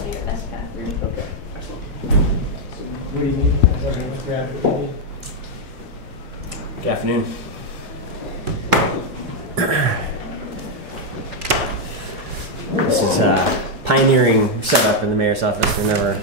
follow your best path through. Okay, excellent. So, good evening. As everyone grab your meeting. Good afternoon. This is a pioneering setup in the mayor's office. We've never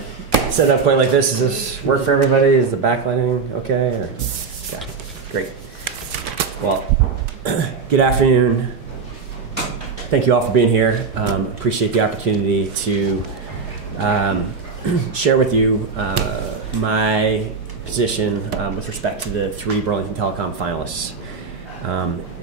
set up quite like this. Does this work for everybody? Is the backlighting okay? Or? Okay, great. Well, good afternoon. Thank you all for being here. Appreciate the opportunity to share with you my position with respect to the 3 Burlington Telecom finalists.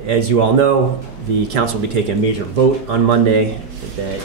As you all know, the council will be taking a major vote on Monday that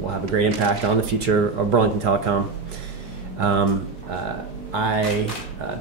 will have a great impact on the future of Burlington Telecom.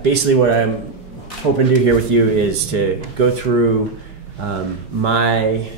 Basically what I'm hoping to do here with you is to go through my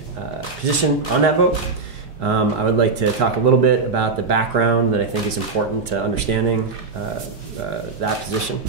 position on that vote. I would like to talk a little bit about the background that I think is important to understanding that position.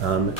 I'm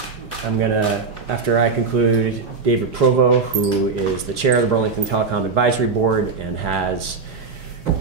gonna, after I conclude, David Provost, who is the chair of the Burlington Telecom Advisory Board and has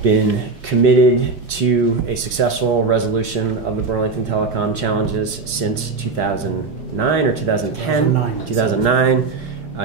been committed to a successful resolution of the Burlington Telecom challenges since 2009 or 2010? 2009.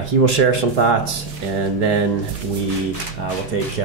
He will share some thoughts, and then we will take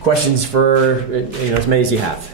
questions for as many as you have.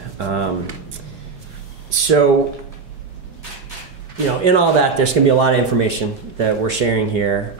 In all that, there's going to be a lot of information that we're sharing here.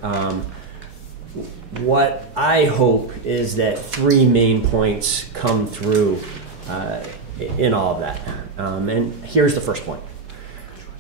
What I hope is that 3 main points come through in all of that. And here's the first point.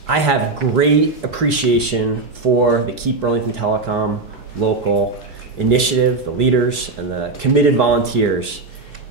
I have great appreciation for the Keep Burlington Telecom local initiative, the leaders, and the committed volunteers,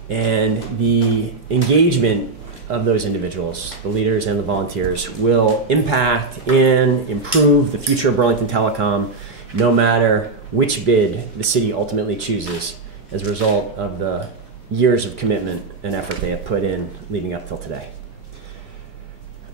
and the engagement of those individuals, the leaders and the volunteers, will impact and improve the future of Burlington Telecom no matter which bid the city ultimately chooses as a result of the years of commitment and effort they have put in leading up till today.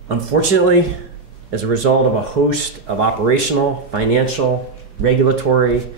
Unfortunately, as a result of a host of operational, financial, regulatory,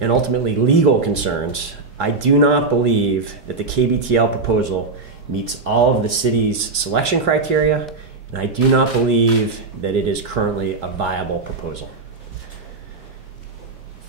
and ultimately legal concerns, I do not believe that the KBTL proposal meets all of the city's selection criteria, and I do not believe that it is currently a viable proposal.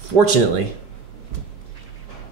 Fortunately,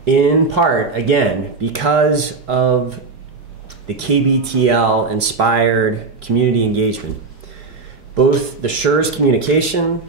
in part, again, because of the KBTL inspired community engagement, both the SURE's communication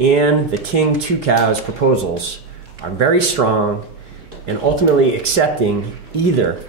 and the Ting Two Cows proposals are very strong, and ultimately accepting either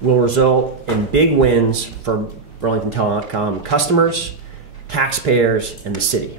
will result in big wins for Burlington Telecom customers, taxpayers, and the city.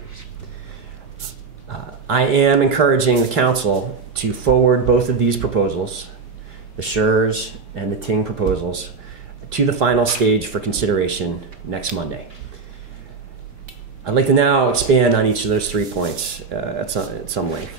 I am encouraging the council to forward both of these proposals, the SURE's and the Ting proposals, to the final stage for consideration next Monday. I'd like to now expand on each of those 3 points at some length.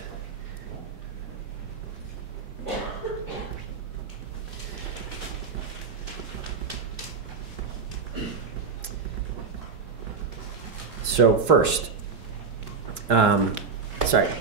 So first,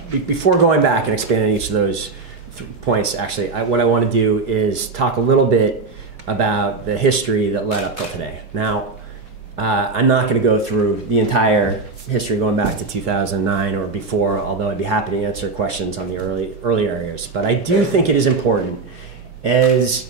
before going back and expanding each of those points, actually, what I want to do is talk a little bit about the history that led up till today. Now, I'm not going to go through the entire history going back to 2009 or before, although I'd be happy to answer questions on the earlier areas. But I do think it is important, as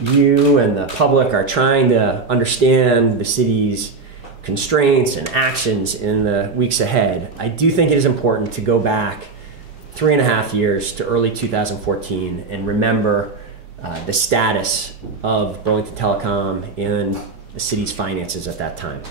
you and the public are trying to understand the city's constraints and actions in the weeks ahead, I do think it is important to go back 3.5 years to early 2014 and remember the status of Burlington Telecom and the city's finances at that time.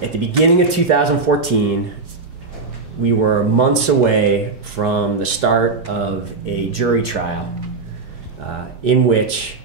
At the beginning of 2014, we were months away from the start of a jury trial in which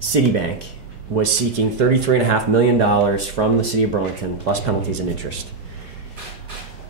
Citibank was seeking $33.5 million from the city of Burlington, plus penalties and interest.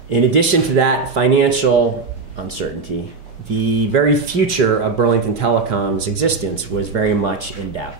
In addition to that financial uncertainty, the very future of Burlington Telecom's existence was very much in doubt.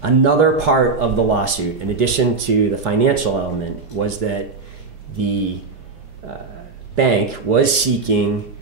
Another part of the lawsuit, in addition to the financial element, was that the bank was seeking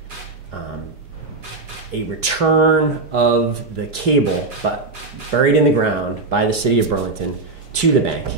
a a return of the cable, but buried in the ground by the city of Burlington, to the bank,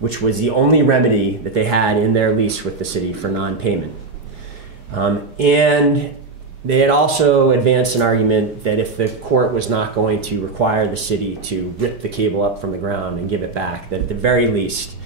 which was the only remedy that they had in their lease with the city for non-payment. And they had also advanced an argument that if the court was not going to require the city to rip the cable up from the ground and give it back, that at the very least,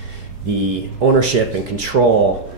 the ownership and control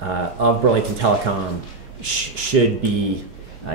of Burlington Telecom should be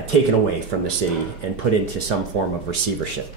taken away from the city and put into some form of receivership.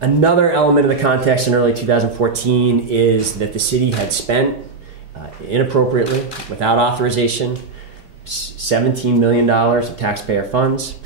Another element of the context in early 2014 is that the city had spent inappropriately, without authorization, $17 million of taxpayer funds,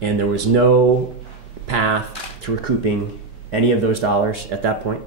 and there was no path to recouping any of those dollars at that point.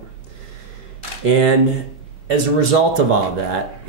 And as a result of all of that,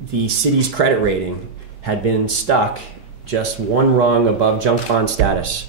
the city's credit rating had been stuck just one rung above junk bond status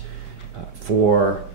for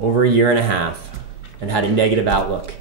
over a year and a half, and had a negative outlook,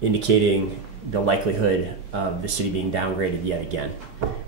indicating the likelihood of the city being downgraded yet again.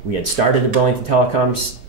We had started the Burlington Telecom's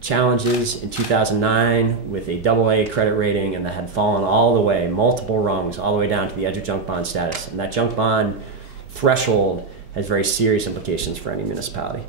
challenges in 2009 with a AA credit rating, and that had fallen all the way, multiple rungs, all the way down to the edge of junk bond status. And that junk bond threshold has very serious implications for any municipality.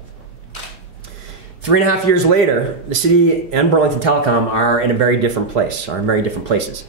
3.5 years later, the city and Burlington Telecom are in a very different place, are in very different places.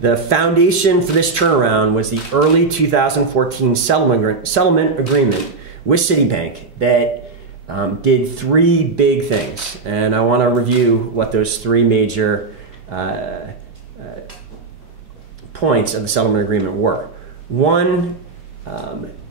The foundation for this turnaround was the early 2014 settlement agreement with Citibank that did three big things. And I want to review what those three major points of the settlement agreement were. One,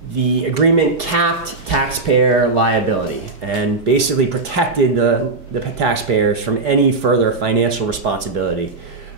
the agreement capped taxpayer liability and basically protected the taxpayers from any further financial responsibility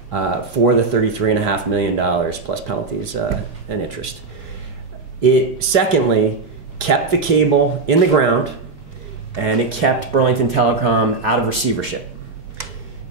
for the $33.5 million plus penalties and interest. It, secondly, kept the cable in the ground, and it kept Burlington Telecom out of receivership.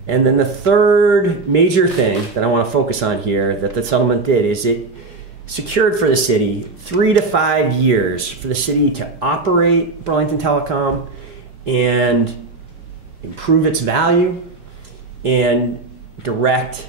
And then the third major thing that I want to focus on here that the settlement did is it secured for the city 3 to 5 years for the city to operate Burlington Telecom and improve its value and direct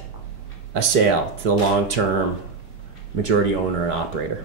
a sale to the long-term majority owner and operator.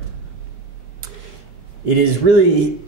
It is really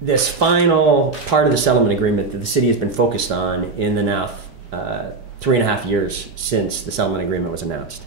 this final part of the settlement agreement that the city has been focused on in the now 3.5 years since the settlement agreement was announced.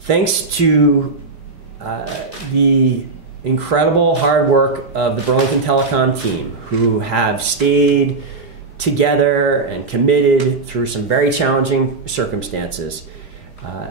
Thanks to the incredible hard work of the Burlington Telecom team, who have stayed together and committed through some very challenging circumstances.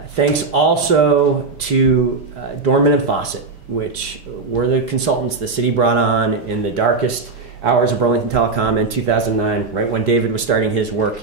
Thanks also to Dorman and Fawcett, which were the consultants the city brought on in the darkest hours of Burlington Telecom in 2009, right when David was starting his work,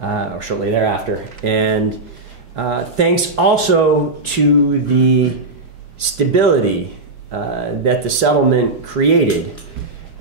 or shortly thereafter. And thanks also to the stability that the settlement created.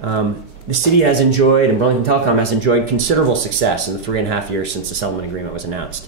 The city has enjoyed, and Burlington Telecom has enjoyed, considerable success in the 3.5 years since the settlement agreement was announced.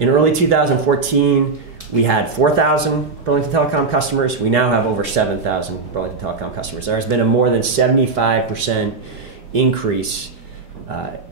In early 2014, we had 4,000 Burlington Telecom customers. We now have over 7,000 Burlington Telecom customers. There has been a more than 75% increase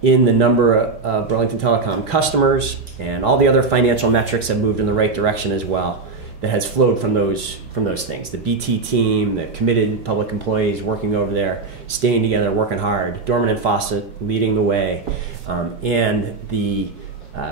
in the number of Burlington Telecom customers, and all the other financial metrics have moved in the right direction as well. That has flowed from those things. The BT team, the committed public employees working over there, staying together, working hard, Dorman and Fawcett leading the way, and the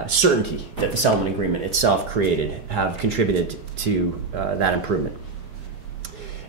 certainty that the settlement agreement itself created have contributed to that improvement.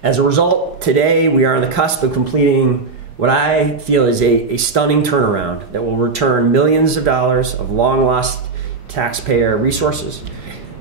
As a result, today we are on the cusp of completing what I feel is a stunning turnaround that will return millions of dollars of long lost taxpayer resources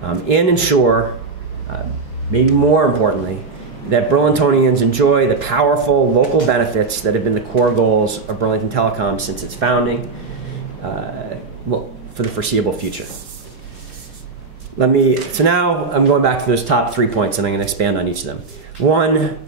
and ensure, maybe more importantly, that Burlingtonians enjoy the powerful local benefits that have been the core goals of Burlington Telecom since its founding, for the foreseeable future. So now I'm going back to those top 3 points, and I'm going to expand on each of them. One,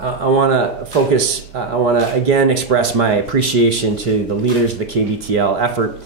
I want to focus, I want to again express my appreciation to the leaders of the KBTL effort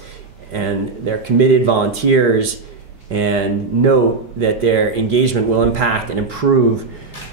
and their committed volunteers, and note that their engagement will impact and improve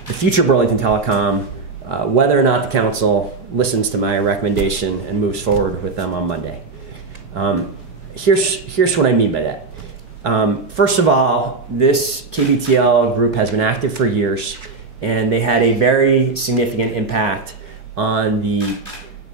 the future Burlington Telecom, whether or not the council listens to my recommendation and moves forward with them on Monday. Here's what I mean by that. First of all, this KBTL group has been active for years, and they had a very significant impact on the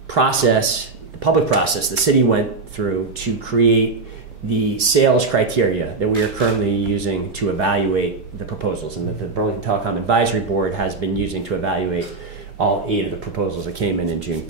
process, the public process the city went through to create the sales criteria that we are currently using to evaluate the proposals, and that the Burlington Telecom Advisory Board has been using to evaluate all 8 of the proposals that came in June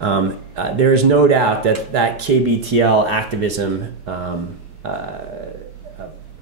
5th. There is no doubt that KBTL activism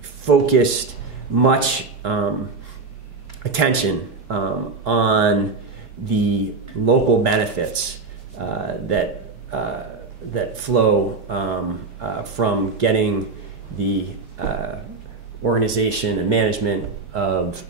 focused much attention on the local benefits that flow from getting the organization and management of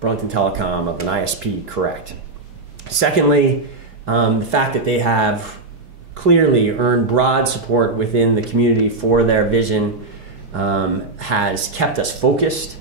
Burlington Telecom, of an ISP, correct. Secondly, the fact that they have clearly earned broad support within the community for their vision has kept us focused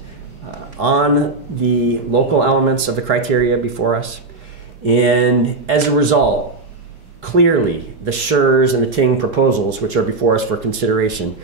on the local elements of the criteria before us. And as a result, clearly the SURES and the TING proposals, which are before us for consideration,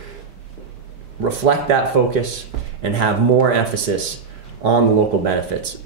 reflect that focus and have more emphasis on the local benefits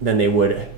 than they would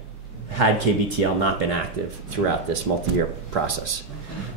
had KBTL not been active throughout this multi-year process.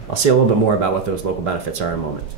I'll say a little bit more about what those local benefits are in a moment.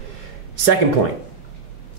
Second point,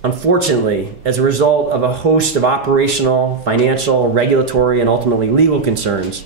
unfortunately, as a result of a host of operational, financial, regulatory, and ultimately legal concerns,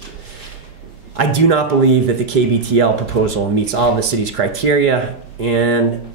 I do not believe that the KBTL proposal meets all of the city's criteria, and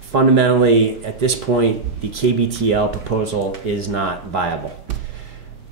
fundamentally, at this point, the KBTL proposal is not viable.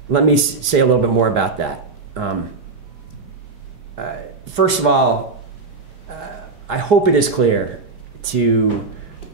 Let me say a little bit more about that. First of all, I hope it is clear to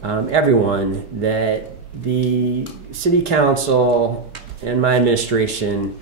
everyone that the City Council and my administration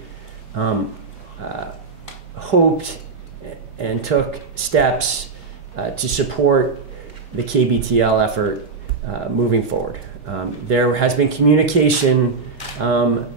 hoped and took steps to support the KBTL effort moving forward. There has been communication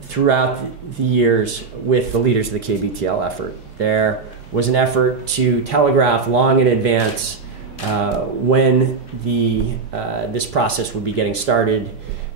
throughout the years with the leaders of the KBTL effort. There was an effort to telegraph long in advance when this process would be getting started,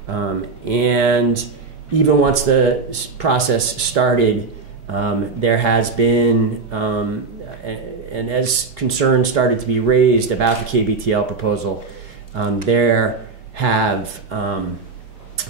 and even once the process started, there has been, and as concerns started to be raised about the KBTL proposal,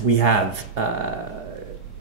we have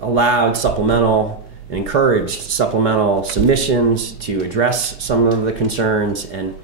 allowed supplemental and encouraged supplemental submissions to address some of the concerns, and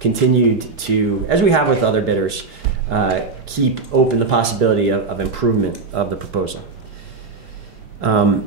continued to, as we have with other bidders, keep open the possibility of improvement of the proposal. A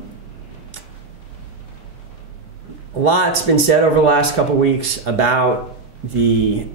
lot's been said over the last couple weeks about the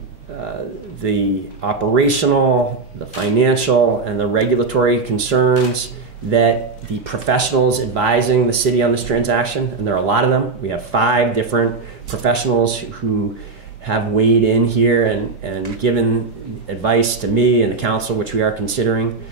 operational, the financial, and the regulatory concerns that the professionals advising the city on this transaction, and there are a lot of them. We have 5 different professionals who have weighed in here and given advice to me and the council, which we are considering.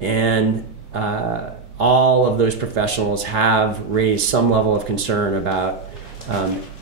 And all of those professionals have raised some level of concern about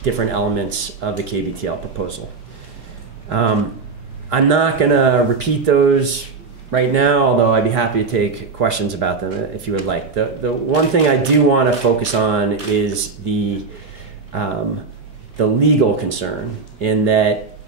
different elements of the KBTL proposal. I'm not going to repeat those right now, although I'd be happy to take questions about them if you would like. The one thing I do want to focus on is the legal concern, in that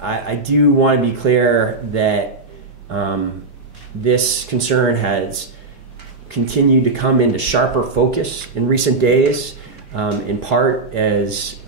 I do want to be clear that this concern has continued to come into sharper focus in recent days, in part as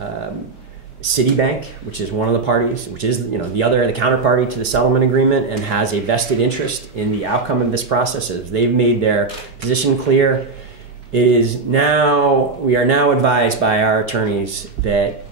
Citibank, which is one of the parties, which is the counterparty to the settlement agreement, and has a vested interest in the outcome of this process. As they've made their position clear, we are now advised by our attorneys that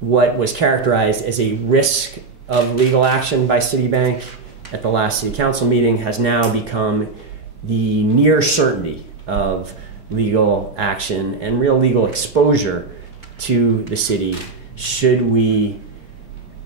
what was characterized as a risk of legal action by Citibank at the last City Council meeting has now become the near certainty of legal action and real legal exposure to the city should we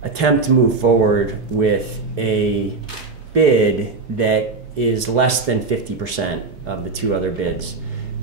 attempt to move forward with a bid that is less than 50% of the 2 other bids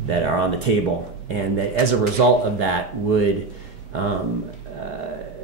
that are on the table. and that as a result of that would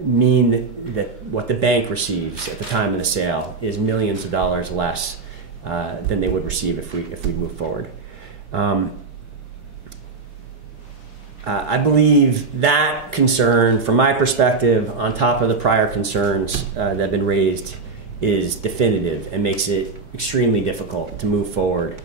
mean that what the bank receives at the time of the sale is millions of dollars less than they would receive if we move forward. I believe that concern, from my perspective, on top of the prior concerns that have been raised, is definitive and makes it extremely difficult to move forward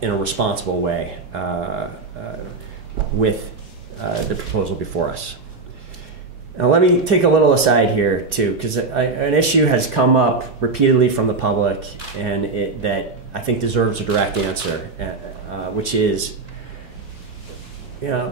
in a responsible way with the proposal before us. Now let me take a little aside here too, because an issue has come up repeatedly from the public and that I think deserves a direct answer, which is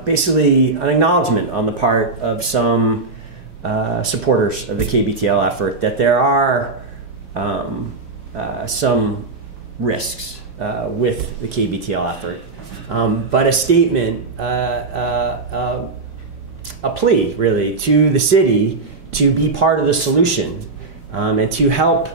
basically an acknowledgement on the part of some supporters of the KBTL effort that there are some risks with the KBTL effort, but a statement, a plea really to the city to be part of the solution and to help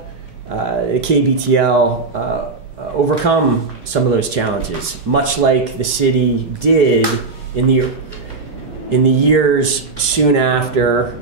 the KBTL overcome some of those challenges, much like the city did in the years soon after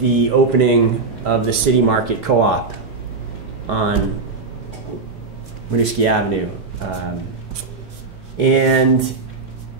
the opening of the City Market Co-op on Winooski Avenue.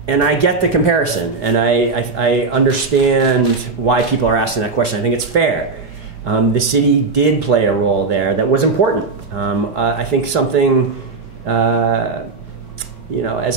And I get the comparison, and I understand why people are asking that question. I think it's fair. The city did play a role there that was important. I think something, as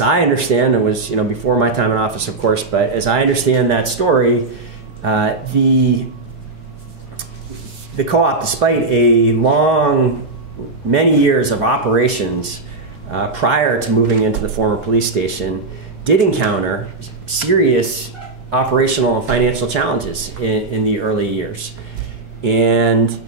I understand, it was before my time in office, of course, but as I understand that story, the co-op, despite a many years of operations prior to moving into the former police station, did encounter serious operational and financial challenges in the early years. And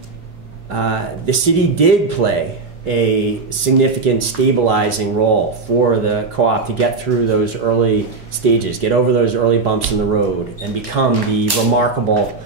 the city did play a significant stabilizing role for the co-op to get through those early stages, get over those early bumps in the road, and become the remarkable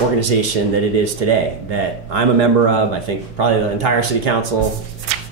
organization that it is today, that I'm a member of. I think probably the entire city council.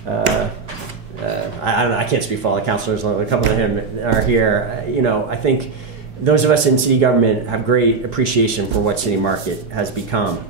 I don't know, I can't speak for all the councilors, a couple of them are here. I think those of us in city government have great appreciation for what City Market has become.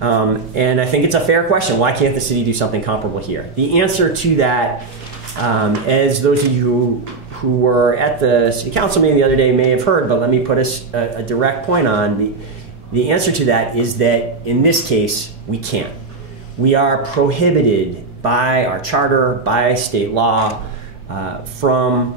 And I think it's a fair question. Why can't the city do something comparable here? The answer to that, as those of you who were at the city council meeting the other day may have heard, but let me put a direct point on, the answer to that is that in this case, we can't. We are prohibited by our charter, by state law, from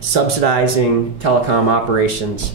subsidizing telecom operations,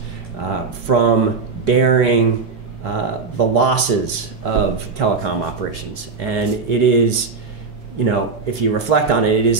from bearing the losses of telecom operations. And it is, if you reflect on it, it is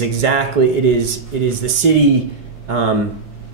the city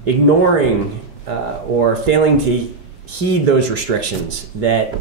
ignoring or failing to heed those restrictions that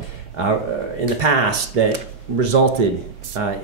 in the past that resulted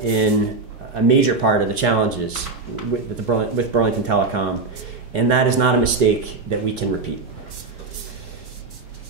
in a major part of the challenges with Burlington Telecom, and that is not a mistake that we can repeat.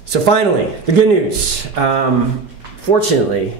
So finally, the good news. Fortunately,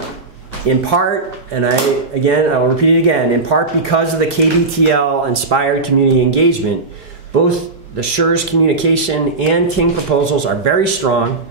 in part, and I'll repeat it again, in part because of the KBTL-inspired community engagement, both the SURE's communication and Ting proposals are very strong,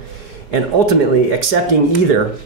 and ultimately accepting either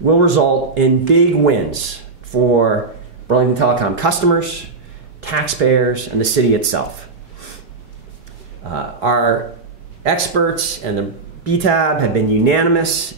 will result in big wins for Burlington Telecom customers, taxpayers, and the city itself. Our experts and the BTAB have been unanimous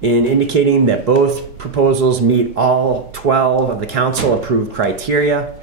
in indicating that both proposals meet all 12 of the council-approved criteria,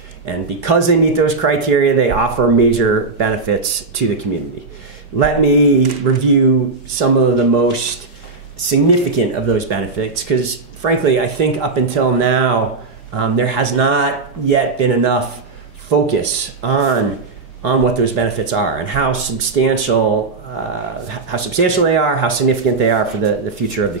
and because they meet those criteria, they offer major benefits to the community. Let me review some of the most significant of those benefits, because frankly, I think up until now, there has not yet been enough focus on what those benefits are and how substantial they are, how significant they are for the future of the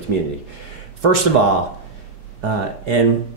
community. First of all, and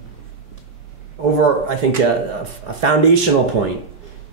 I think a foundational point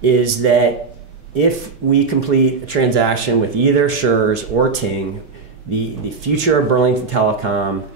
is that if we complete a transaction with either SURE's or Ting, the future of Burlington Telecom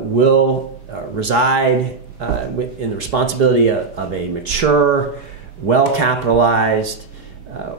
will reside in the responsibility of a mature, well-capitalized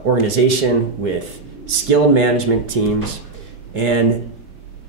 organization with skilled management teams, and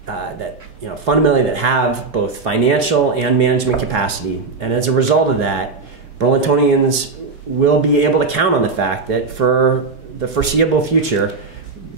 that fundamentally that have both financial and management capacity. And as a result of that, Burlingtonians will be able to count on the fact that for the foreseeable future,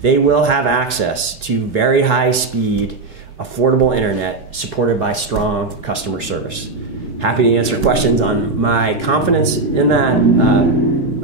they will have access to very high speed, affordable internet supported by strong customer service. Happy to answer questions on my confidence in that.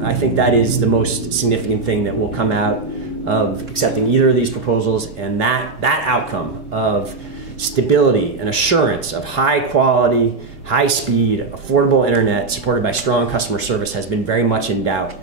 I think that is the most significant thing that will come out of accepting either of these proposals, and that outcome of stability and assurance of high quality, high speed, affordable internet supported by strong customer service has been very much in doubt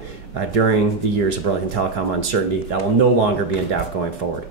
during the years of Burlington Telecom uncertainty. That will no longer be in doubt going forward.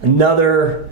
Another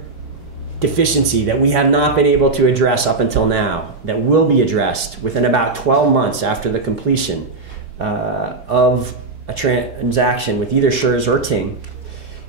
deficiency that we have not been able to address up until now that will be addressed within about 12 months after the completion of a transaction with either Schurz or Ting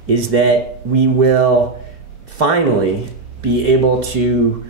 is that we will finally be able to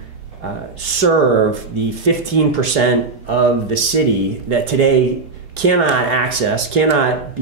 serve the 15% of the city that today cannot access, cannot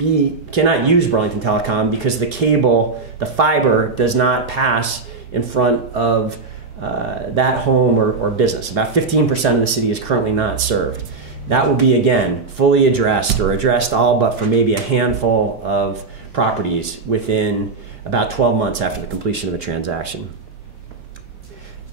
use Burlington Telecom because the cable, the fiber, does not pass in front of that home or business. About 15% of the city is currently not served. That will be, again, fully addressed or addressed all but for maybe a handful of properties within about 12 months after the completion of the transaction.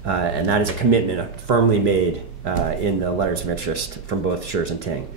And that is a commitment firmly made in the letters of interest from both Schurz and Ting.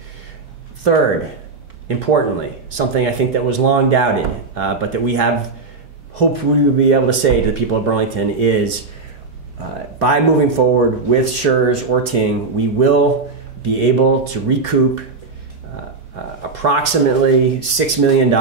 Third, importantly, something I think that was long doubted, but that we have hoped we would be able to say to the people of Burlington is by moving forward with Schurz or Ting, we will be able to recoup approximately $6 million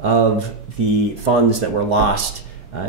of the funds that were lost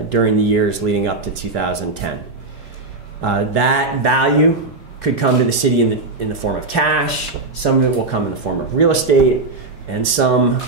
during the years leading up to 2010. That value could come to the city in the form of cash, some of it will come in the form of real estate, and some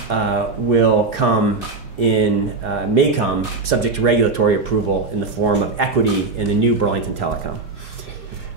will come may come subject to regulatory approval in the form of equity in the new Burlington Telecom.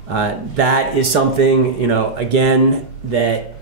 That is something, again, that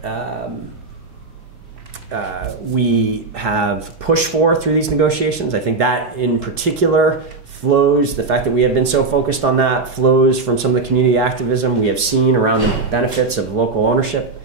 we have pushed for through these negotiations. I think that in particular flows, the fact that we have been so focused on that flows from some of the community activism we have seen around the benefits of local ownership.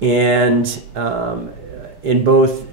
And in both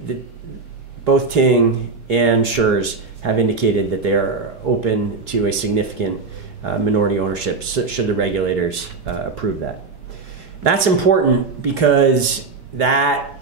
Ting and Schurz have indicated that they are open to a significant minority ownership should the regulators approve that. That's important because that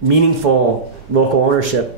meaningful local ownership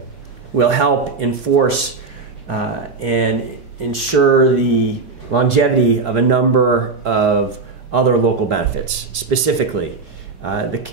will help enforce and ensure the longevity of a number of other local benefits. Specifically, there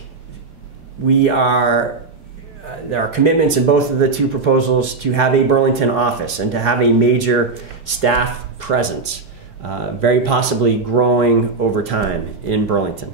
are commitments in both of the two proposals to have a Burlington office and to have a major staff presence, very possibly growing over time in Burlington.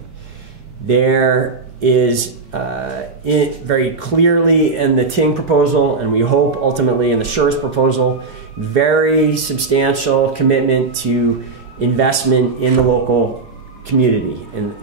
There is very clearly in the Ting proposal, and we hope ultimately in the Schurz proposal, very substantial commitment to investment in the local community, in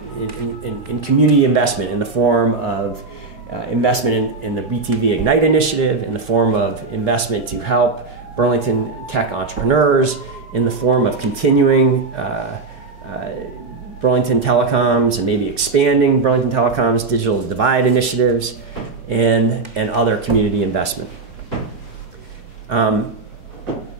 community investment in the form of investment in the BTV Ignite initiative, in the form of investment to help Burlington tech entrepreneurs, in the form of continuing Burlington Telecom's and maybe expanding Burlington Telecom's digital divide initiatives, and other community investment.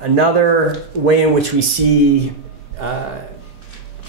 Another way in which we see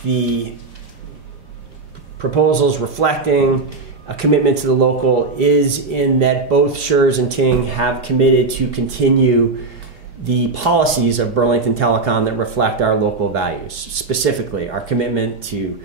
the proposals reflecting a commitment to the local is in that both Schurz and Ting have committed to continue the policies of Burlington Telecom that reflect our local values, specifically our commitment to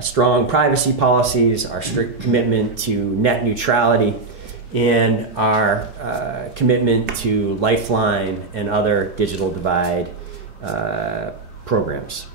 strong privacy policies, our strict commitment to net neutrality, and our commitment to Lifeline and other digital divide programs.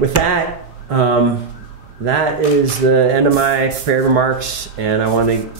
With that, that is the end of my prepared remarks, and I want to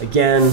again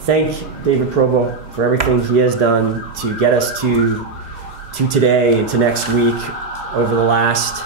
thank David Provost for everything he has done to get us to to today and to next week over the last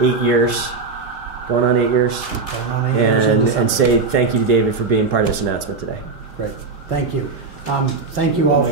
8 years, going on 8 years, and say thank you to David for being part of this announcement today. Great. Thank you. Thank you all.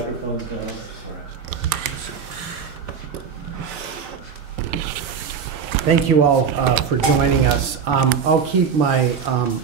Thank you all for joining us. I'll keep my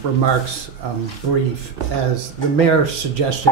remarks brief. As the mayor suggested,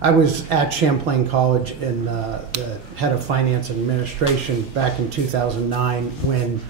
I was at Champlain College in the head of finance and administration back in 2009 when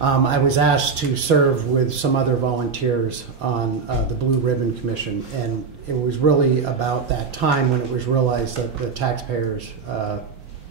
I was asked to serve with some other volunteers on the Blue Ribbon Commission. And it was really about that time when it was realized that the taxpayers'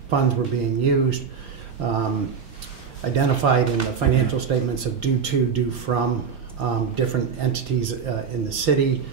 funds were being used, identified in the financial statements of due to, due from different entities in the city.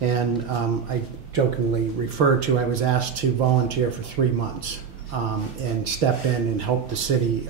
And I jokingly refer to, I was asked to volunteer for 3 months and step in and help the city,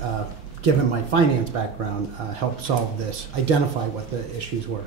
given my finance background, help solve this, identify what the issues were.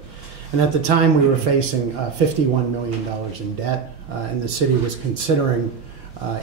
And at the time we were facing $51 million in debt, and the city was considering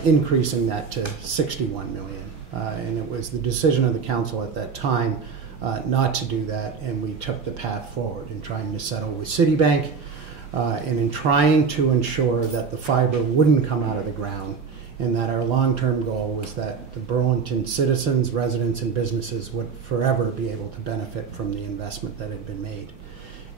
increasing that to $61 million. And it was the decision of the council at that time not to do that, and we took the path forward in trying to settle with Citibank and in trying to ensure that the fiber wouldn't come out of the ground, and that our long-term goal was that the Burlington citizens, residents, and businesses would forever be able to benefit from the investment that had been made.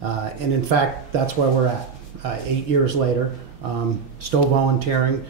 And in fact, that's where we're at. 8 years later, still volunteering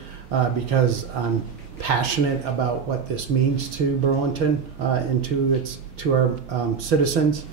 because I'm passionate about what this means to Burlington and to our citizens.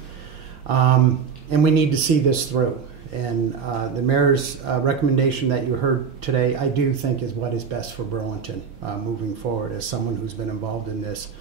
And we need to see this through. And the mayor's recommendation that you heard today, I do think is what is best for Burlington moving forward as someone who's been involved in this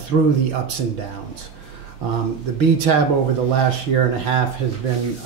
through the ups and downs. The BTAB over the last year and a half has been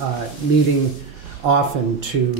meeting often to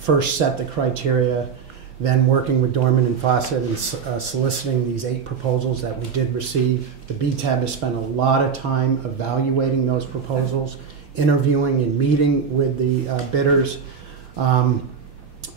first set the criteria, then working with Dorman and Fawcett and soliciting these 8 proposals that we did receive. The BTAB has spent a lot of time evaluating those proposals, interviewing and meeting with the bidders.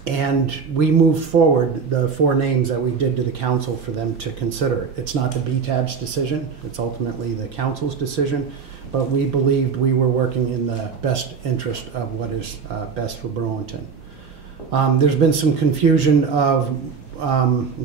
And we moved forward the 4 names that we did to the council for them to consider. It's not the BTAB's decision, it's ultimately the council's decision, but we believed we were working in the best interest of what is best for Burlington. There's been some confusion of,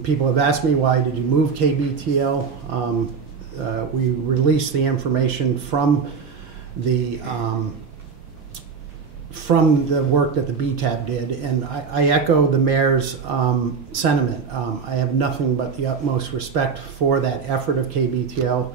people have asked me, why did you move KBTL? We released the information from the work that the BTAB did, and I echo the mayor's sentiment. I have nothing but the utmost respect for that effort of KBTL.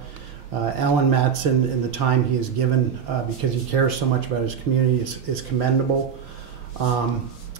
Alan Matson, and the time he has given because he cares so much about his community, is commendable.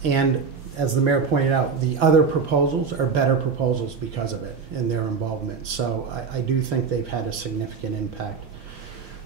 And as the mayor pointed out, the other proposals are better proposals because of it and their involvement. So I do think they've had a significant impact.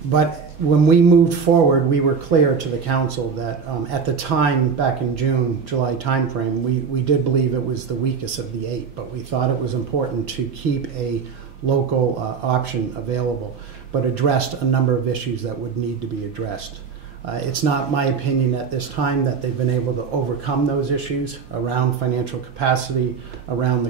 But when we moved forward, we were clear to the council that at the time, back in June, July timeframe, we did believe it was the weakest of the 8, but we thought it was important to keep a local option available, but addressed a number of issues that would need to be addressed. It's not my opinion at this time that they've been able to overcome those issues around financial capacity, around the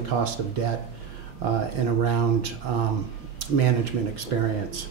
cost of debt, and around management experience.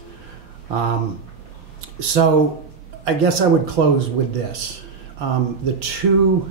So I guess I would close with this. The 2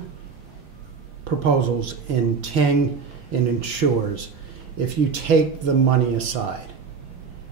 proposals in Ting and in Shores, if you take the money aside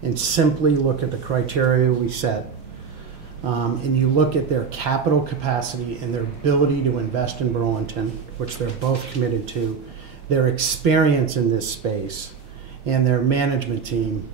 and simply look at the criteria we set, and you look at their capital capacity and their ability to invest in Burlington, which they're both committed to, their experience in this space, and their management team,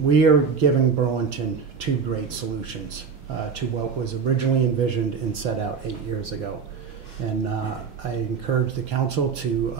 we are giving Burlington 2 great solutions to what was originally envisioned and set out 8 years ago. And I encourage the council to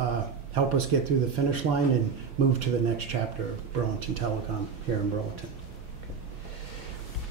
help us get through the finish line and move to the next chapter of Burlington Telecom here in Burlington.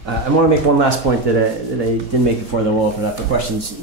I want to make one last point that I didn't make before, then we'll open it up for questions.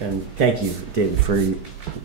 And thank you, David,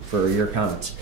for your comments.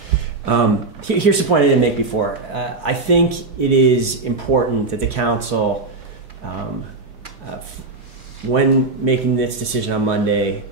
Here's the point I didn't make before. I think it is important that the council when making this decision on Monday,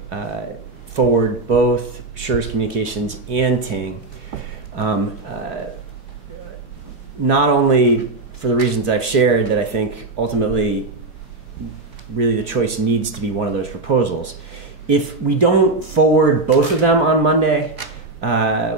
forward both Schurz Communications and Ting, not only for the reasons I've shared, that I think ultimately really the choice needs to be one of those proposals. If we don't forward both of them on Monday,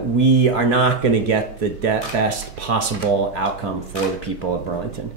we are not going to get the best possible outcome for the people of Burlington.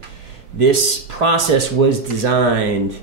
This process was designed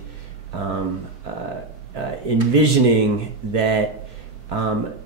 envisioning that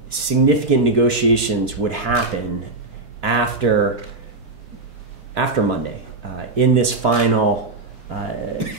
significant negotiations would happen after Monday in this final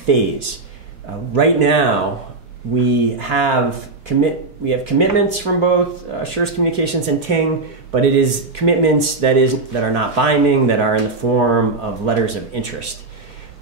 phase. Right now, we have commitments from both Schurz Communications and Ting, but it is commitments that are not binding, that are in the form of letters of interest.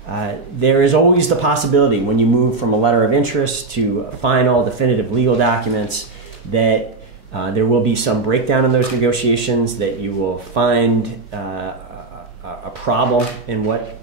There is always the possibility when you move from a letter of interest to final definitive legal documents that there will be some breakdown in those negotiations, that you will find a problem in what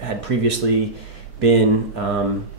had previously been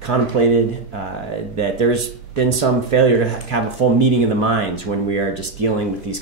contemplated, that there's been some failure to have a full meeting of the minds when we are just dealing with these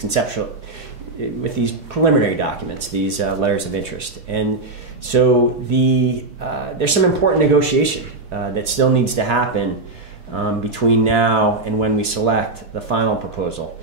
these preliminary documents, these letters of interest. And so there's some important negotiation that still needs to happen between now and when we select the final proposal.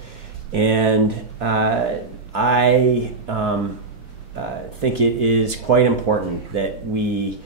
And I think it is quite important that we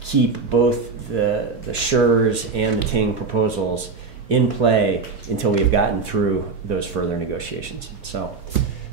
keep both the Schurz and the Ting proposals in play until we have gotten through those further negotiations. So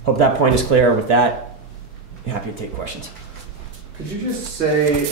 hope that point is clear. With that, I'm happy to take questions. Could you just say,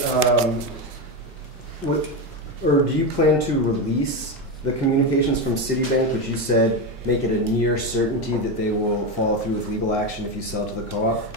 or do you plan to release the communications from Citibank, which you said make it a near certainty that they will follow through with legal action if you sell to the co-op?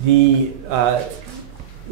The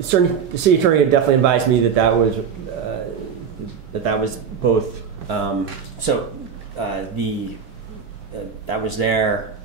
city attorney had definitely advised me that that was both. That was their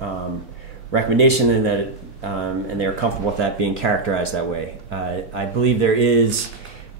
recommendation, and that and they were comfortable with that being characterized that way. I believe there is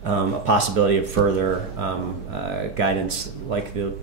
a possibility of further guidance, like the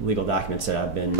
legal documents that have been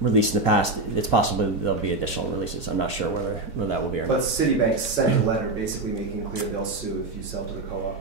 released in the past. It's possible there'll be additional releases. I'm not sure whether that will be or not. But Citibank sent a letter basically making clear they'll sue if you sell to the co-op.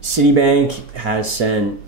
Citibank has sent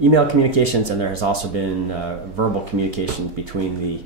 email communications, and there has also been verbal communications between the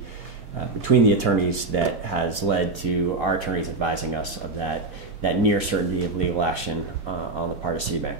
attorneys that has led to our attorneys advising us of that near certainty of legal action on the part of Citibank.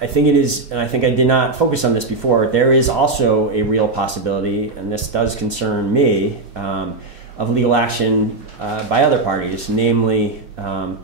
I think it is, and I think I did not focus on this before, there is also a real possibility, and this does concern me, of legal action by other parties, namely our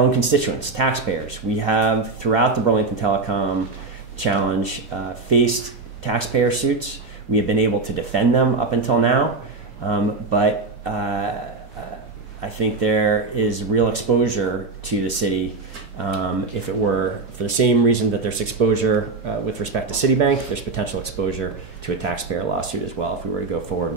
own constituents, taxpayers. We have, throughout the Burlington Telecom challenge, faced taxpayer suits. We have been able to defend them up until now, but I think there is real exposure to the city. If it were for the same reason that there's exposure with respect to Citibank, there's potential exposure to a taxpayer lawsuit as well if we were to go forward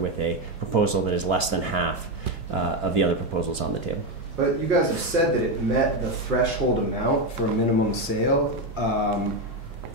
with a proposal that is less than half of the other proposals on the table. But you guys have said that it met the threshold amount for a minimum sale.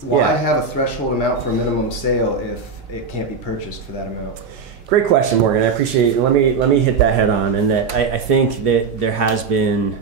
Why have a threshold amount for a minimum sale if it can't be purchased for that amount? Great question, Morgan. I appreciate it. Let me hit that head on. And that I think that there has been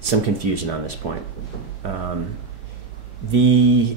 some confusion on this point. The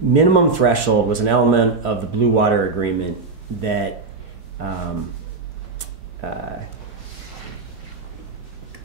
minimum threshold was an element of the Blue Water Agreement that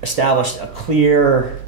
established a clear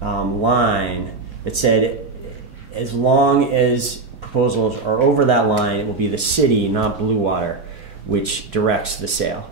line that said as long as proposals are over that line, it will be the city, not Blue Water, which directs the sale.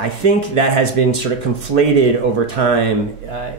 I think that has been sort of conflated over time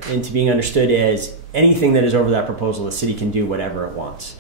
into being understood as anything that is over that proposal, the city can do whatever it wants.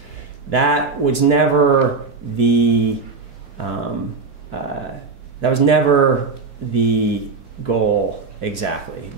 That was never the goal exactly.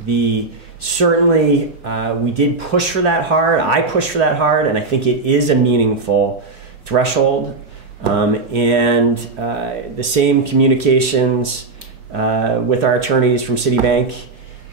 Certainly we did push for that hard. I pushed for that hard, and I think it is a meaningful threshold. And the same communications with our attorneys from Citibank,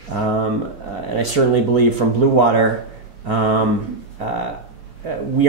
and I certainly believe from Blue Water, we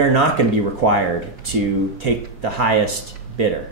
are not going to be required to take the highest bidder.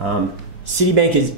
Citibank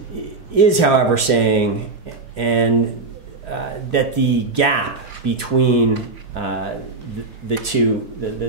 is, however, saying that the gap between the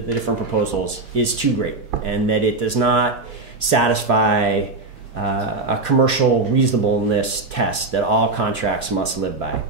different proposals is too great, and that it does not satisfy a commercial reasonableness test that all contracts must live by.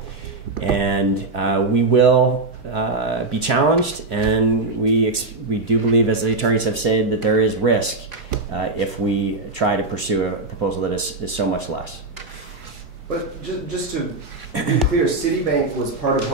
And we will be challenged, and we do believe, as the attorneys have said, that there is risk if we try to pursue a proposal that is so much less. But just to be clear, Citibank was part of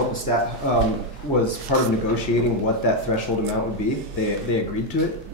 was part of negotiating what that threshold amount would be. They agreed to it.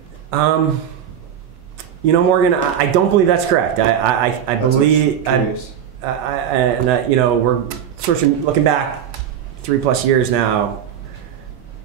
You know, Morgan, I don't believe that's correct. I believe, you know, we're sort of looking back 3+ years now.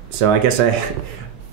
So I guess I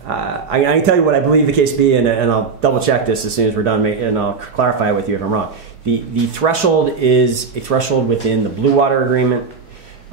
can tell you what I believe the case be, and I'll double check this as soon as we're done, and I'll clarify with you if I'm wrong. The threshold is a threshold within the Blue Water agreement.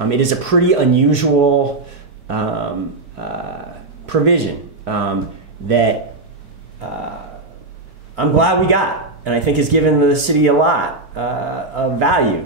It is a pretty unusual provision that I'm glad we got, and I think has given the city a lot of value,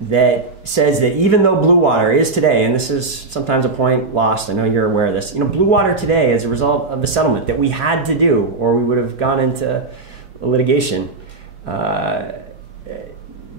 that says that even though Blue Water is today, and this is sometimes a point lost, I know you're aware of this, you know, Blue Water today, as a result of the settlement that we had to do, or we would have gone into litigation, the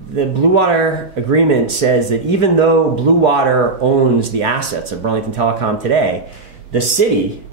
Blue Water agreement says that even though Blue Water owns the assets of Burlington Telecom today, the city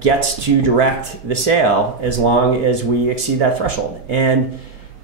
gets to direct the sale as long as we exceed that threshold. And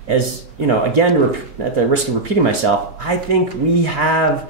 as you know, again, at the risk of repeating myself, I think we have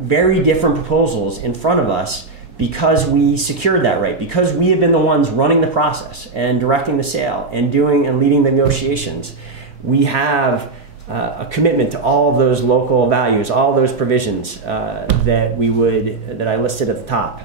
very different proposals in front of us because we secured that right, because we have been the ones running the process and directing the sale and doing and leading the negotiations. We have a commitment to all of those local values, all those provisions that I listed at the top.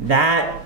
That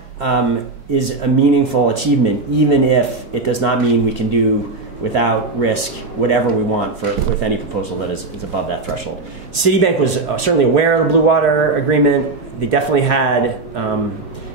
is a meaningful achievement, even if it does not mean we can do without risk whatever we want with any proposal that is above that threshold. Citibank was certainly aware of the Blue Water agreement. They definitely had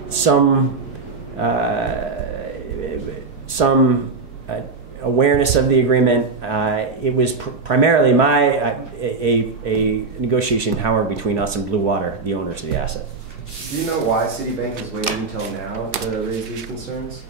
some awareness of the agreement. It was primarily a negotiation, however, between us and Blue Water, the owners of the asset. Do you know why Citibank has waited until now to raise these concerns?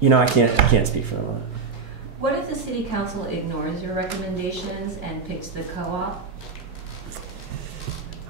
You know, I can't speak for them. What if the city council ignores your recommendations and picks the co-op?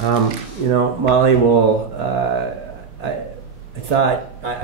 You know, Molly will. I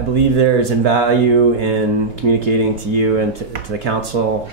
believe there is value in communicating to you and to the council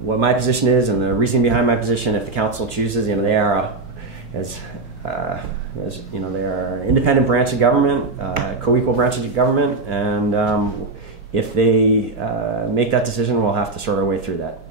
what my position is and the reasoning behind my position. If the council chooses, you know, they are as you know, they are an independent branch of government, co-equal branch of government, and if they make that decision, we'll have to sort our way through that.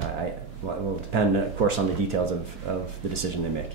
It will depend, of course, on the details of the decision they make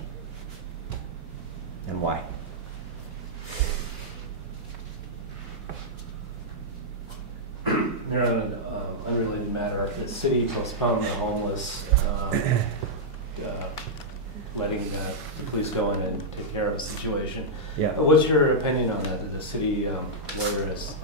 and why. Here on an unrelated matter, the city postponed the homeless, letting the police go in and take care of the situation. Yeah. What's your opinion on that? That the city lawyer has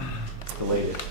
delayed it?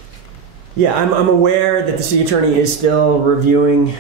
Yeah, I'm aware that the city attorney is still reviewing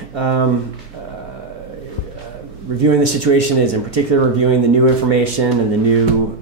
reviewing the situation, is in particular reviewing the new information and the new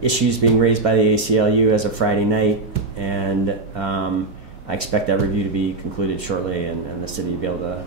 issues being raised by the ACLU as of Friday night, and I expect that review to be concluded shortly, and the city to be able to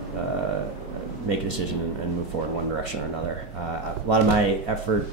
make a decision and move forward in one direction or another. A lot of my effort,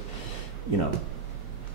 you know,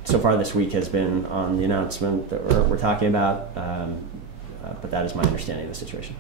so far this week has been on the announcement that we're talking about, but that is my understanding of the situation.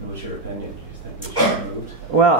And what's your opinion? Do you think we should be moved? Well,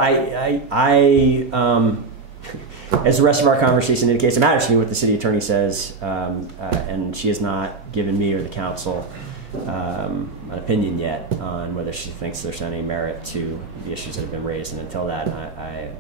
as the rest of our conversation indicates, it matters to me what the city attorney says, and she has not given me or the council an opinion yet on whether she thinks there's any merit to the issues that have been raised. And until that, I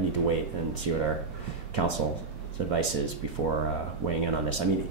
need to wait and see what our council's advice is before weighing in on this. I mean,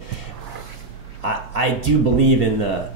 I do believe in the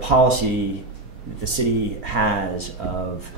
policy that the city has of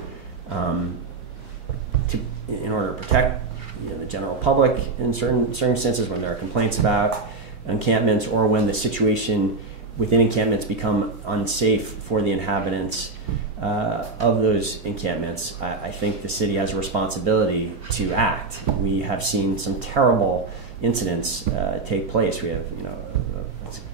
in order to protect the general public in certain circumstances when there are complaints about encampments or when the situation within encampments become unsafe for the inhabitants of those encampments. I think the city has a responsibility to act. We have seen some terrible incidents take place. We have a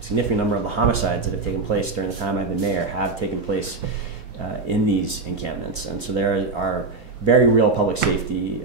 significant number of the homicides that have taken place during the time I've been mayor have taken place in these encampments, and so there are very real public safety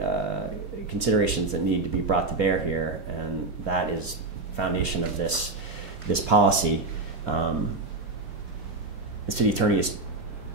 considerations that need to be brought to bear here, and that is the foundation of this policy. The city attorney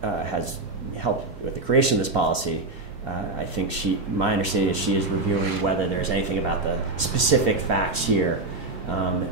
has helped with the creation of this policy. I think my understanding is she is reviewing whether there's anything about the specific facts here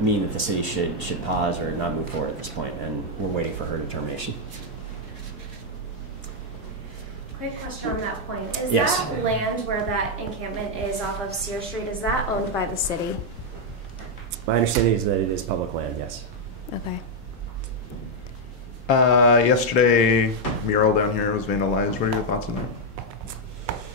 mean that the city should pause or not move forward at this point, and we're waiting for her determination. Quick question on that point. Is Yes. that land where that encampment is off of Sear Street, is that owned by the city? My understanding is that it is public land, yes. Okay. Yesterday, mural down here was vandalized. What are your thoughts on that?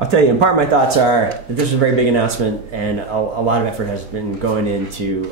I'll tell you, in part my thoughts are that this was a very big announcement and a lot of effort has been going in to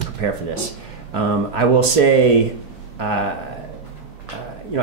prepare for this. I will say, I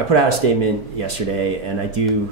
put out a statement yesterday, and I do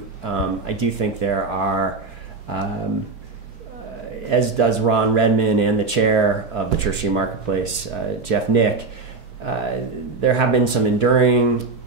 think there are, as does Ron Redmond and the chair of the Church Street Marketplace, Jeff Nick, there have been some enduring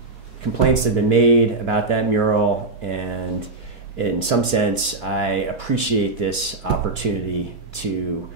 complaints that have been made about that mural, and in some sense, I appreciate this opportunity to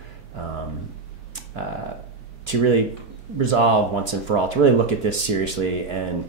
really resolve once and for all, to really look at this seriously and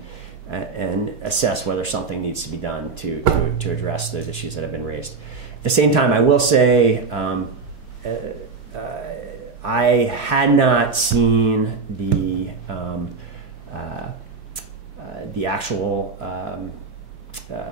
assess whether something needs to be done to address those issues that have been raised. At the same time, I will say I had not seen the actual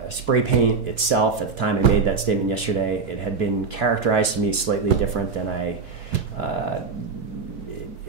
spray paint itself at the time I made that statement yesterday. It had been characterized to me slightly different than it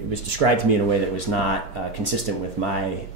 was described to me in a way that was not consistent with my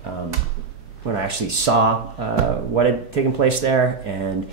when I actually saw what had taken place there. And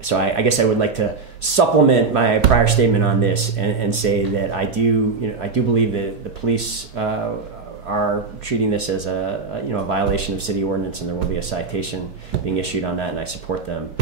so I guess I would like to supplement my prior statement on this and say that I do believe that the police are treating this as a violation of city ordinance, and there will be a citation being issued on that, and I support them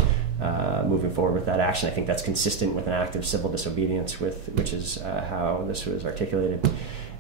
moving forward with that action. I think that's consistent with an act of civil disobedience, which is how this was articulated.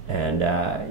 And I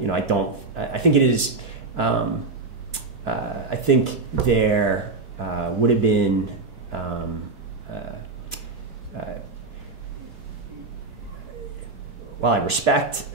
think it is. I think there would have been. While I respect,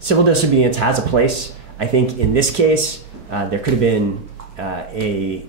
civil disobedience has a place. I think in this case, there could have been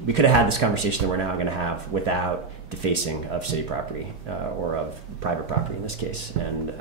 we could have had this conversation that we're now going to have without defacing of city property or of private property in this case, and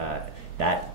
that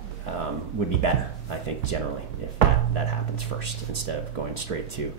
would be better, I think, generally, if that happens first instead of going straight to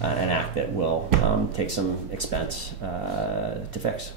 an act that will take some expense to fix.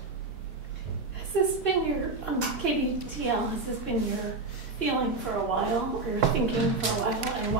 Has this been your, KBTL, has this been your feeling for a while, or your thinking for a while, and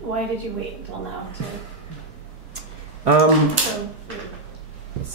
why did you wait until now to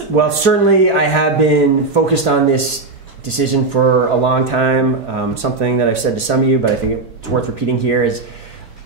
well, certainly I have been focused on this decision for a long time. Something that I've said to some of you, but I think it's worth repeating here, is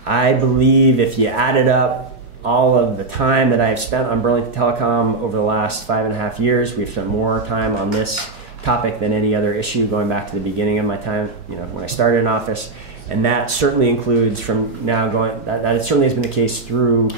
I believe if you added up all of the time that I've spent on Burlington Telecom over the last 5.5 years, we've spent more time on this topic than any other issue going back to the beginning of my time, when I started in office. And that certainly includes from now going, that certainly has been the case through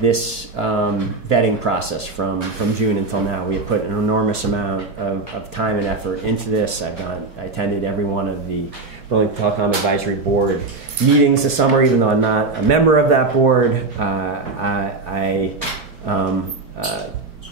this vetting process from June until now. We have put an enormous amount of time and effort into this. I attended every one of the Burlington Telecom Advisory Board meetings this summer, even though I'm not a member of that board. I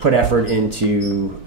put effort into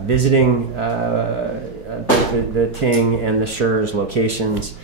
visiting the Ting and the Schurz locations,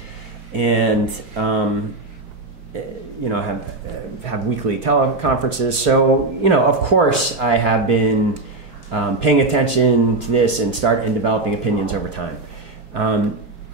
and have weekly teleconferences. So, of course, I have been paying attention to this and developing opinions over time.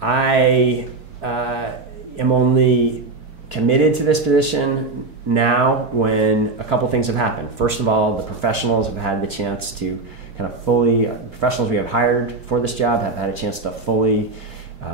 I am only committed to this position now when a couple things have happened. First of all, the professionals have had the chance to professionals we have hired for this job have had a chance to fully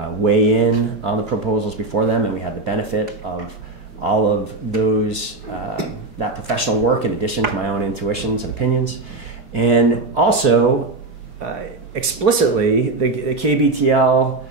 weigh in on the proposals before them, and we had the benefit of all of those, that professional work in addition to my own intuitions and opinions. And also, explicitly, the KBTL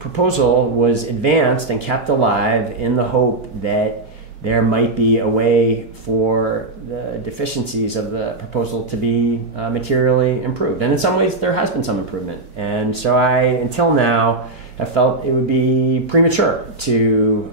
proposal was advanced and kept alive in the hope that there might be a way for the deficiencies of the proposal to be materially improved. And in some ways, there has been some improvement. And so I, until now, have felt it would be premature to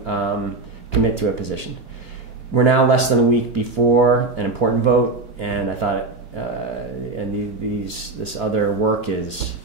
commit to a position. We're now less than a week before an important vote, and I thought, this other work is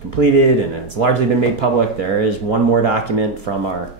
completed and it's largely been made public. There is one more document from our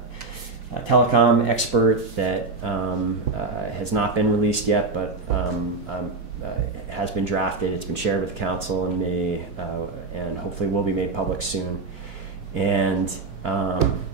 telecom expert that has not been released yet, but has been drafted. It's been shared with the council and me, and hopefully will be made public soon. And I'm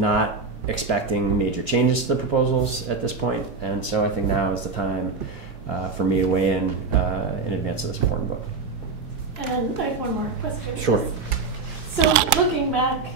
not expecting major changes to the proposals at this point, and so I think now is the time for me to weigh in advance of this important vote. And I have one more question. Sure. So looking back,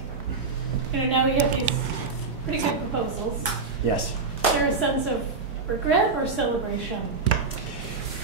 now we have these pretty good proposals. Yes. Is there a sense of regret or celebration?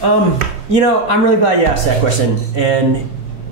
I'm really glad you asked that question. And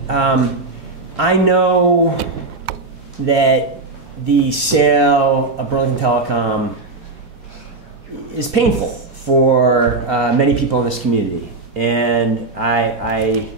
I know that the sale of Burlington Telecom is painful for many people in this community. And I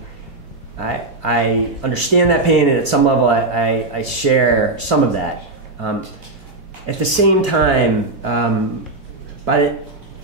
understand that pain, and at some level I share some of that. At the same time, by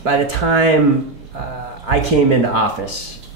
the time I came into office,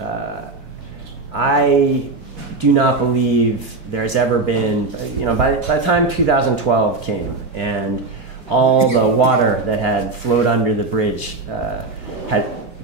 I do not believe there's ever been, by the time 2012 came and all the water that had flowed under the bridge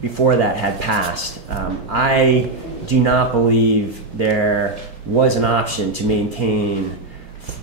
before that had passed, I do not believe there was an option to maintain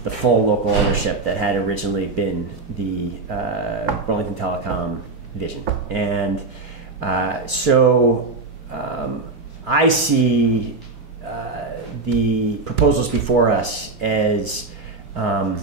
the full local ownership that had originally been the Burlington Telecom vision. And so I see the proposals before us as I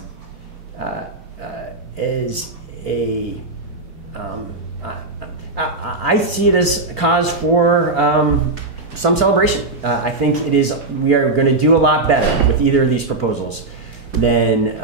see it as a cause for some celebration. I think we are going to do a lot better with either of these proposals than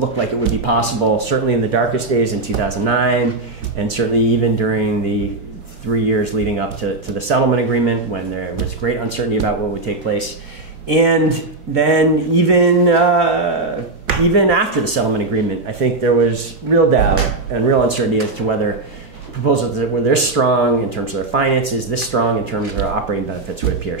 looked like it would be possible, certainly in the darkest days in 2009, and certainly even during the 3 years leading up to the settlement agreement, when there was great uncertainty about what would take place. And then even after the settlement agreement, I think there was real doubt and real uncertainty as to whether proposals that were this strong in terms of their finances, this strong in terms of their operating benefits would appear.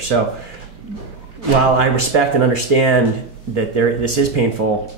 So while I respect and understand that this is painful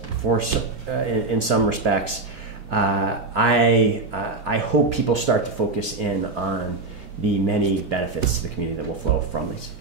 in some respects, I hope people start to focus in on the many benefits to the community that will flow from these.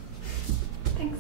Thanks.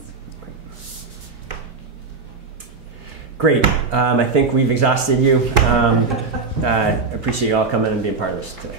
Great. I think we've exhausted you. I appreciate you all coming and being part of this today.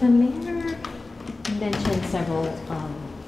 The mayor mentioned several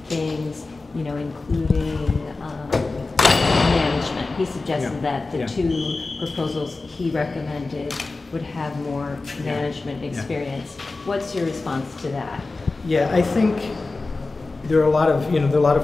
things, including management. He suggested that the two proposals he recommended would have more management experience. What's your response to that? Yeah, I think there are a lot of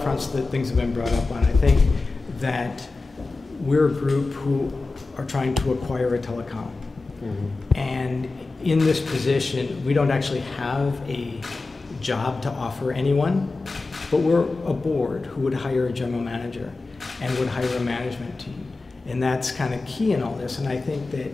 fronts that things have been brought up on. I think that we're a group who are trying to acquire a telecom. Mm-hmm. And in this position, we don't actually have a job to offer anyone, but we're a board who would hire a general manager and would hire a management team. And that's kind of key in all this. And I think that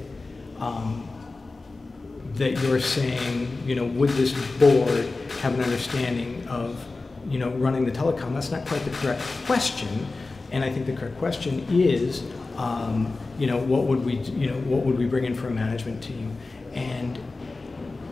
that you're saying, would this board have an understanding of running the telecom. That's not quite the correct question. And I think the correct question is, what would we bring in for a management team? And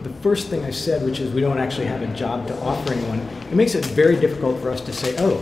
the first thing I said, which is we don't actually have a job to offer anyone, it makes it very difficult for us to say, oh,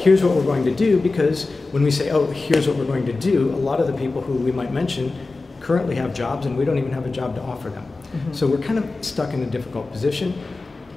here's what we're going to do, because when we say, oh, here's what we're going to do, a lot of the people who we might mention currently have jobs and we don't even have a job to offer them. Mm-hmm. So we're kind of stuck in a difficult position.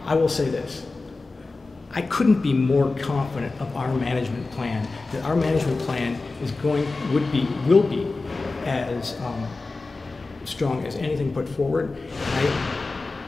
I will say this. I couldn't be more confident of our management plan, that our management plan will be as strong as anything put forward.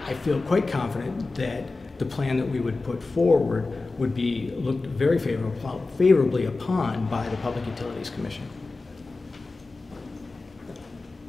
I feel quite confident that the plan that we would put forward would be looked very favorably upon by the Public Utilities Commission.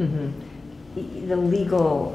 Mm-hmm. The legal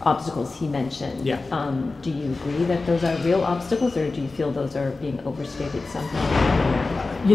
obstacles he mentioned, do you agree that those are real obstacles, or do you feel those are being overstated somehow?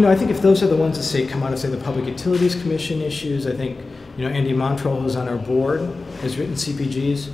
I think if those are the ones that come out of, say, the Public Utilities Commission issues, I think, Andy Montrell, who's on our board, has written CPGs,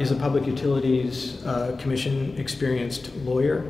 is a Public Utilities Commission experienced lawyer.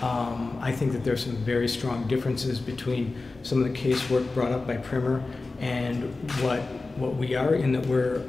I think that there's some very strong differences between some of the casework brought up by Primer and what we are, in that we're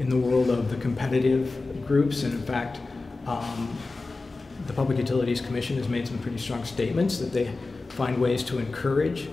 in the world of the competitive groups. And in fact, the Public Utilities Commission has made some pretty strong statements that they find ways to encourage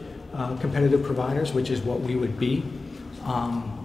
competitive providers, which is what we would be.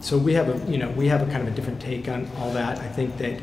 So we have a kind of a different take on all that. I think that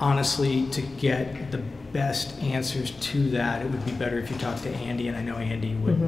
honestly, to get the best answers to that, it would be better if you talk to Andy, and I know Andy would,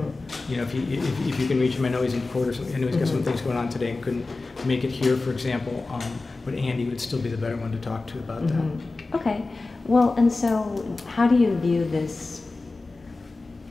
if you can reach him. I know he's in court or something. I know he's got some things going on today and couldn't make it here, for example, but Andy would still be the better one to talk to about that. Okay. Well, and so how do you view this,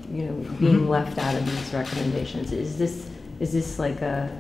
being left out of these recommendations? Is this like a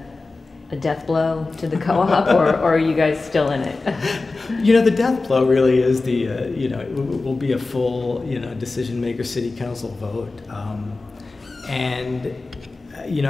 death blow to the co-op, or are you guys still in it? The death blow really is it will be a full, decision maker city council vote. I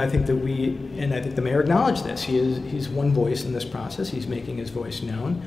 think that I think the mayor acknowledged this. He's one voice in this process. He's making his voice known.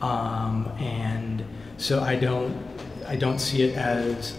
And so I don't see it as,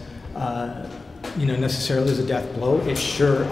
necessarily as a death blow. It sure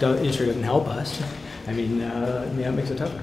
doesn't help us. I mean, it makes it tougher.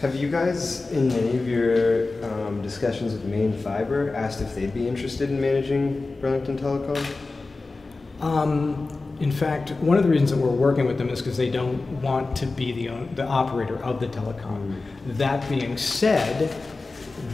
Have you guys, in any of your discussions with Maine Fiber, asked if they'd be interested in managing Burlington Telecom? In fact, one of the reasons that we're working with them is because they don't want to be the operator of the telecom. That being said,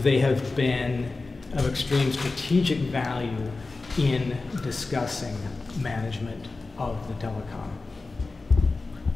they have been of extreme strategic value in discussing management of the telecom.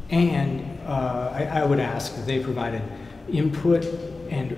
And I would ask that they provided input and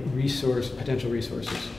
potential resources,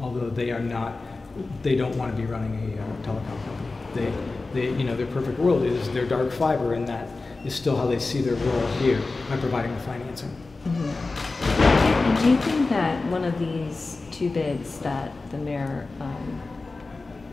although they don't want to be running a telecom company. Their perfect world is their dark fiber, and that is still how they see their role here by providing the financing. And do you think that one of these two bids that the mayor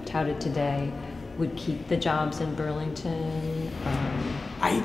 touted today would keep the jobs in Burlington? I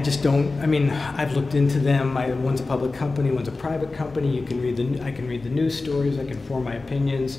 just don't. I mean, I've looked into them. One's a public company, one's a private company. I can read the news stories. I can form my opinions.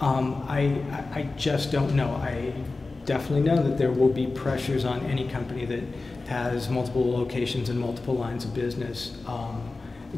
I just don't know. I definitely know that there will be pressures on any company that has multiple locations and multiple lines of business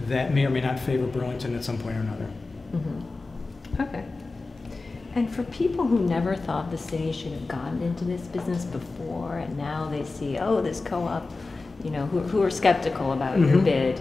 that may or may not favor Burlington at some point or another. Okay. And for people who never thought the city should have gotten into this business before, and now they see, this co-op, who are skeptical about your bid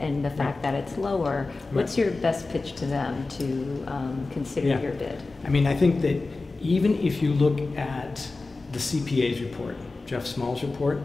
and the fact that it's lower, what's your best pitch to them to consider your bid? I mean, I think that even if you look at the CPA's report, Jeff Small's report,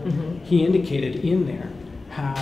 he indicated in there how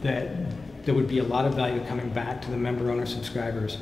that there would be a lot of value coming back to the member owner subscribers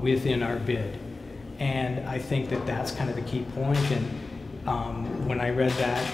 within our bid. And I think that that's kind of the key point. And when I read that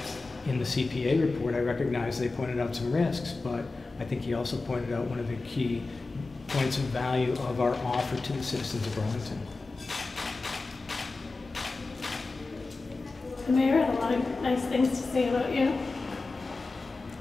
in the CPA report, I recognized they pointed out some risks, but I think he also pointed out one of the key points of value of our offer to the citizens of Burlington. The mayor had a lot of nice things to say about you.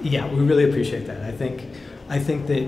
Yeah, we really appreciate that. I think that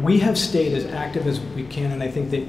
we have stayed as active as we can, and I think that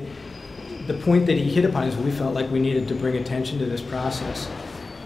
the point that he hit upon is we felt like we needed to bring attention to this process.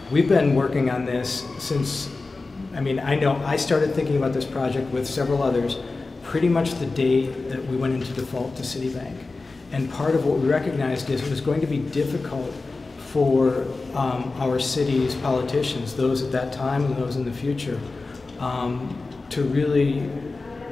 We've been working on this since, I know I started thinking about this project with several others pretty much the day that we went into default to Citibank. And part of what we recognized is it was going to be difficult for our city's politicians, those at that time and those in the future, to really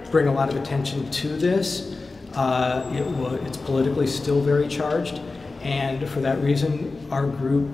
bring a lot of attention to this. It's politically still very charged, and for that reason, our group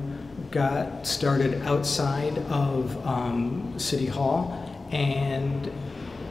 got started outside of City Hall, and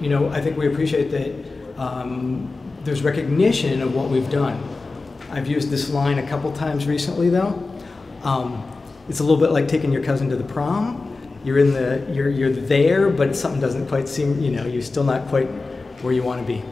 I think we appreciate that there's recognition of what we've done. I've used this line a couple times recently, though. It's a little bit like taking your cousin to the prom. You're there, but something doesn't quite seem, you're still not quite where you want to be.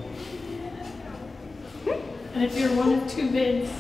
And if you're one of 2 bids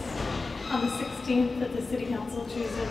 on the 16th that the city council chooses?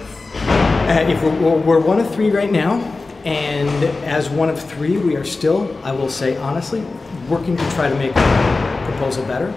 If we're one of 3 right now, and as one of 3, we are still, I will say honestly, working to try to make the proposal better.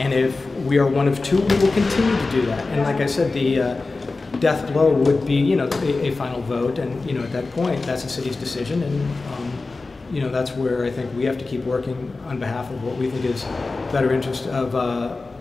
And if we are one of 2, we will continue to do that. And like I said, the death blow would be, a final vote, and at that point, that's the city's decision, and that's where I think we have to keep working on behalf of what we think is better interest of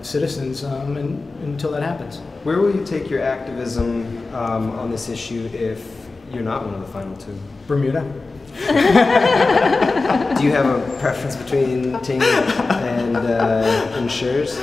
citizens, until that happens. Where will you take your activism on this issue if you're not one of the final 2? Bermuda. Do you have a preference between Ting and insurers?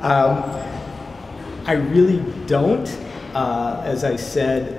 I really don't. As I said,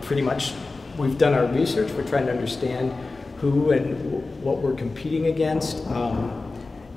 pretty much we've done our research. We're trying to understand who and what we're competing against.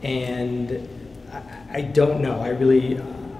And I don't know.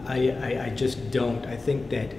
I just don't. I think that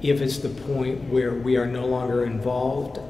if it's the point where we are no longer involved,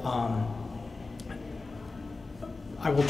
I will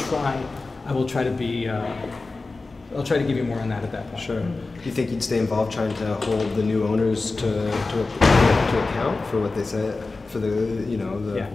try to be. I'll try to give you more on that at that point. Sure. Do you think you'd stay involved trying to hold the new owners to account for what they said, for the Yeah.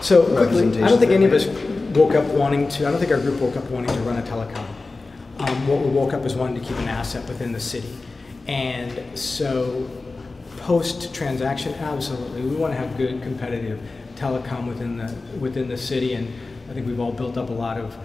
So quickly, I don't think any of us woke up wanting to. I don't think our group woke up wanting to run a telecom. What we woke up is wanting to keep an asset within the city, and so post-transaction, absolutely, we want to have good competitive telecom within the city, and I think we've all built up a lot of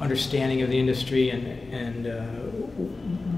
understanding of the industry, and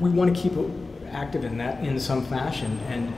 we want to keep it active in that in some fashion. And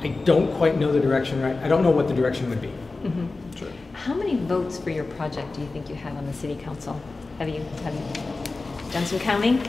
I don't quite know the direction. Right, I don't know what the direction would be. Mm-hmm. Sure. How many votes for your project do you think you have on the city council? Have you done some counting?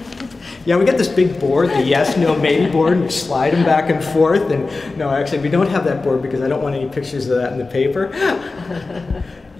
Yeah, we got this big board, the yes, no, maybe board, and we slide them back and forth. And no, actually, we don't have that board because I don't want any pictures of that in the paper.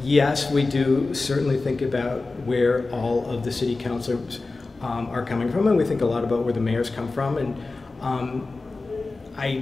Yes, we do certainly think about where all of the city councilors are coming from, and we think a lot about where the mayors come from. And I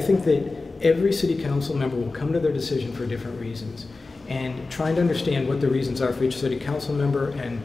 think that every city council member will come to their decision for different reasons. And trying to understand what the reasons are for each city council member, and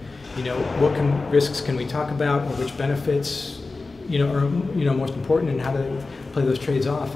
what risks can we talk about, or which benefits are most important, and how to play those trades off.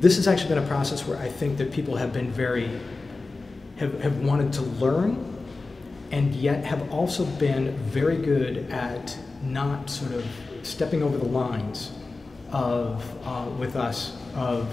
This has actually been a process where I think that people have been have wanted to learn, and yet have also been very good at not sort of stepping over the lines of with us of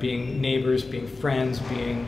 being neighbors, being friends, being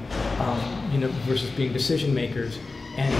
versus being decision makers. And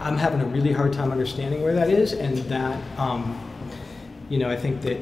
I'm having a really hard time understanding where that is, and that I think that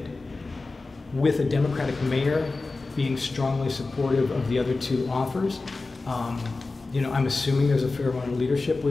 with a Democratic mayor being strongly supportive of the other 2 offers, I'm assuming there's a fair amount of leadership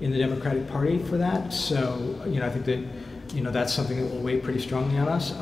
in the Democratic Party for that. So I think that that's something that will weigh pretty strongly on us.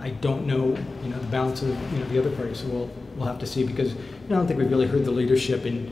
I don't know the balance of the other parties, so we'll have to see, because I don't think we've really heard the leadership in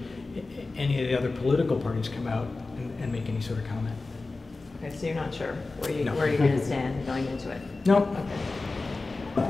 any of the other political parties come out and make any sort of comment. Okay, so you're not sure where you're No. going to stand going into it? No. Okay.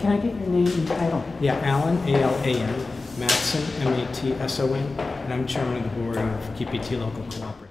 Can I get your name and title? Yeah, Alan, A-L-A-N, Matson, M-A-T-S-O-N, and I'm chairman of the board of KPT Local Cooperative.